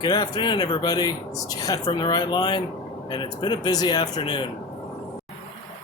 Good afternoon, everybody. It's Chad from The Right Line, and it's been a busy afternoon.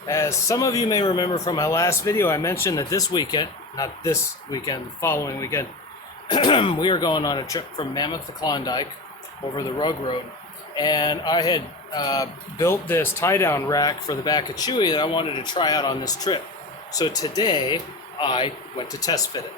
As some of you may remember from my last video, I mentioned that this weekend, not this weekend, the following weekend, we are going on a trip from Mammoth to Klondike over the Rug Road. And I had built this tie-down rack for the back of Chewy that I wanted to try out on this trip. So today, I went to test fit it.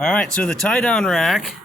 All right, so the tie-down rack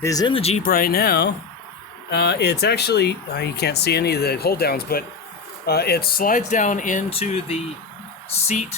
is in the Jeep right now. It's actually, you can't see any of the hold downs, but it slides down into the seat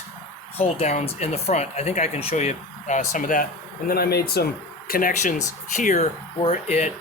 hold downs in the front. I think I can show you some of that. And then I made some connections here where it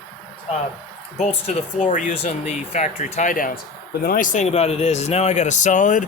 bolts to the floor using the factory tie downs. But the nice thing about it is now I got a solid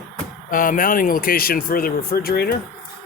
mounting location for the refrigerator,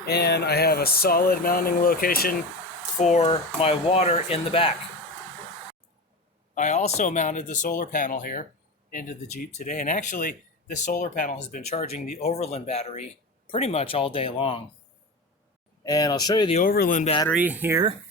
and I have a solid mounting location for my water in the back. I also mounted the solar panel here into the Jeep today, and actually this solar panel has been charging the Overland battery pretty much all day long. And I'll show you the Overland battery here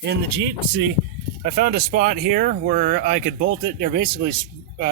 in the Jeep. See, I found a spot here where I could bolt it, or basically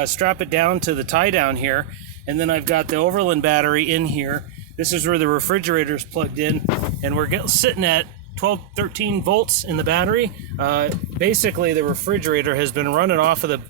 strap it down to the tie down here, and then I've got the Overland battery in here. This is where the refrigerator is plugged in, and we're sitting at 12, 13 volts in the battery. Basically, the refrigerator has been running off of the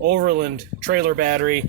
Overland trailer battery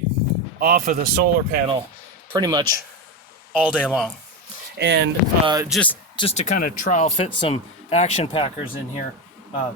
off of the solar panel pretty much all day long. And just to kind of trial fit some action packers in here,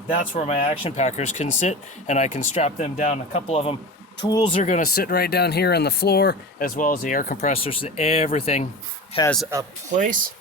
that's where my action packers can sit, and I can strap them down. A couple of them tools are going to sit right down here on the floor, as well as the air compressor, so everything has a place.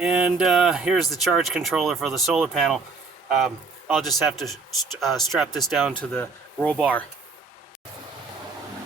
And here's the charge controller for the solar panel. I'll just have to strap this down to the roll bar.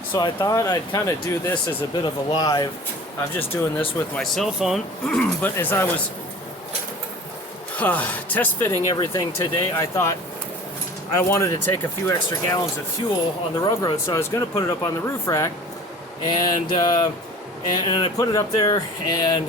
So I thought I'd kind of do this as a bit of a live. I'm just doing this with my cell phone, but as I was test fitting everything today, I thought I wanted to take a few extra gallons of fuel on the Rug Road, so I was going to put it up on the roof rack, and I put it up there, and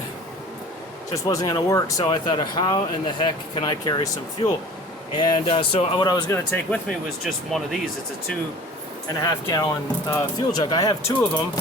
just wasn't going to work. So I thought, how in the heck can I carry some fuel? And so what I was going to take with me was just one of these. It's a 2.5 gallon fuel jug. I have two of them,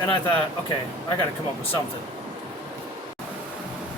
and I thought, okay, I got to come up with something.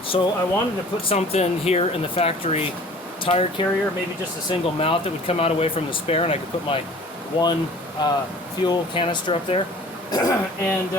So I wanted to put something here in the factory tire carrier, maybe just a single mount that would come out away from the spare, and I could put my one fuel canister up there. And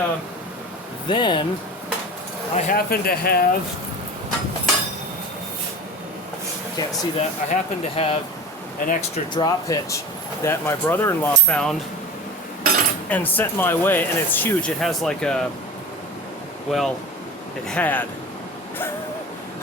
then I happen to have, I can't see that, I happen to have an extra drop hitch that my brother-in-law found and sent my way, and it's huge. It has like a, well, it had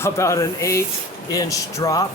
about an 8-inch drop.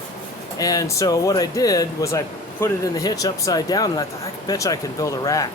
And so what I did was I put it in the hitch upside down, and I thought, I bet you I can build a rack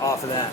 off of that.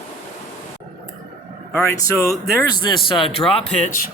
All right, so there's this drop hitch.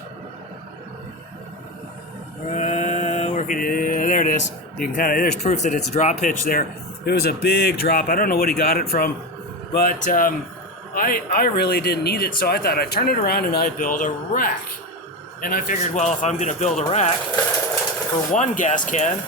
There it is. You can there's proof that it's a drop hitch there. It was a big drop. I don't know what he got it from, but I really didn't need it, so I thought I'd turn it around and I'd build a rack. And I figured, well, if I'm going to build a rack for one gas can,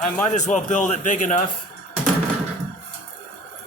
I might as well build it big enough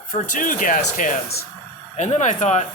for 2 gas cans. And then I thought,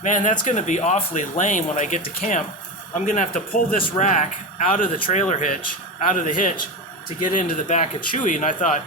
man, that's going to be awfully lame when I get to camp. I'm going to have to pull this rack out of the trailer hitch, out of the hitch, to get into the back of Chewy. And I thought,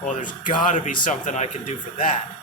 well, there's got to be something I can do for that.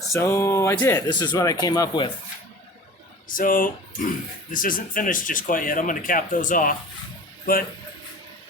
So I did. This is what I came up with. So this isn't finished just quite yet. I'm going to cap those off. But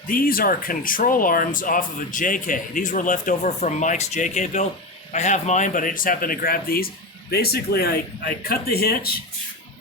these are control arms off of a JK. These were left over from Mike's JK build. I have mine, but I just happened to grab these. Basically, I cut the hitch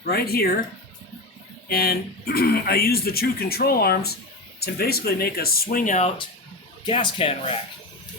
right here, and I used the true control arms to basically make a swing out gas can rack.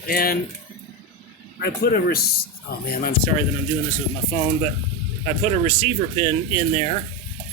And I put oh man, I'm sorry that I'm doing this with my phone, but I put a receiver pin in there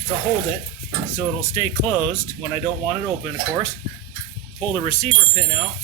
to hold it so it'll stay closed when I don't want it open, of course. Pull the receiver pin out,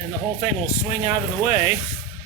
and the whole thing will swing out of the way.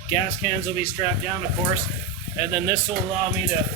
Gas cans will be strapped down, of course, and then this will allow me to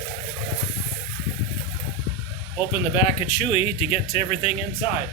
open the back of Chewy to get to everything inside.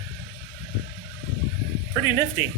Pretty nifty.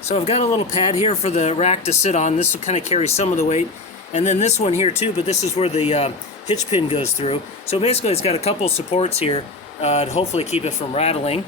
So I've got a little pad here for the rack to sit on. This will kind of carry some of the weight. And then this one here too, but this is where the hitch pin goes through. So basically it's got a couple supports here to hopefully keep it from rattling.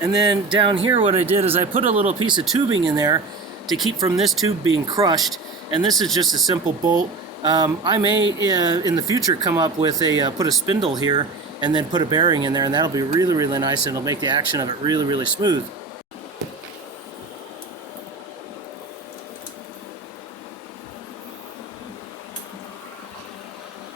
And then down here what I did is I put a little piece of tubing in there to keep from this tube being crushed. And this is just a simple bolt. I may in the future come up with put a spindle here and then put a bearing in there, and that'll be really, really nice, and it'll make the action of it really, really smooth.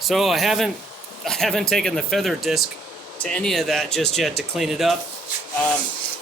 So I haven't taken the feather disc to any of that just yet to clean it up,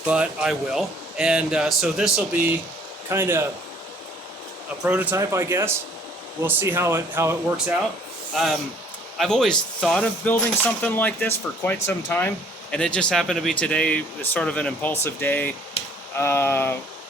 but I will. And so this will be kind of a prototype, I guess. We'll see how it works out. I've always thought of building something like this for quite some time, and it just happened to be today, sort of an impulsive day.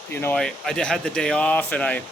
You know, I had the day off, and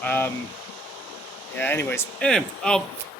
yeah, anyways.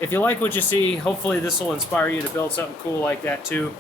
If you like what you see, hopefully this will inspire you to build something cool like that too.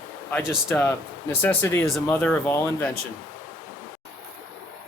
Necessity is the mother of all invention.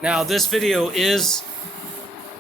Now this video is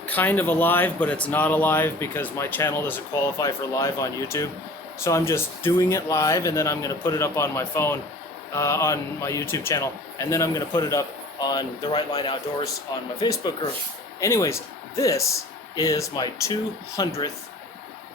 kind of alive, but it's not alive because my channel doesn't qualify for live on YouTube. So I'm just doing it live, and then I'm going to put it up on my phone, on my YouTube channel, and then I'm going to put it up on the Right Line Outdoors on my Facebook group. Anyways, this is my 200th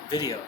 video.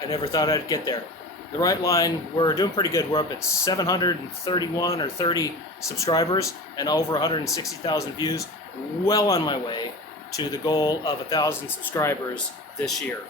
I never thought I'd get there. The Right Line, we're doing pretty good. We're up at 731 or 30 subscribers and over 160,000 views. Well on my way to the goal of 1,000 subscribers this year.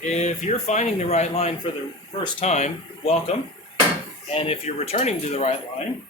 If you're finding the Right Line for the first time, welcome. And if you're returning to the Right Line,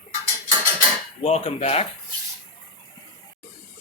welcome back.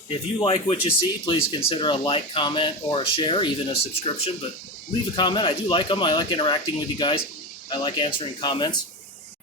If you like what you see, please consider a like, comment, or a share, even a subscription. But leave a comment. I do like them. I like interacting with you guys. I like answering comments.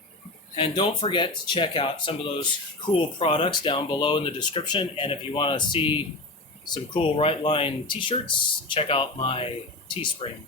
And don't forget to check out some of those cool products down below in the description. And if you want to see some cool Right Line t-shirts, check out my Teespring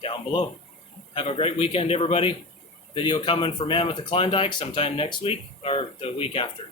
down below. Have a great weekend, everybody. Video coming for Mammoth to Klondike sometime next week or the week after.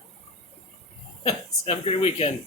Have a great weekend.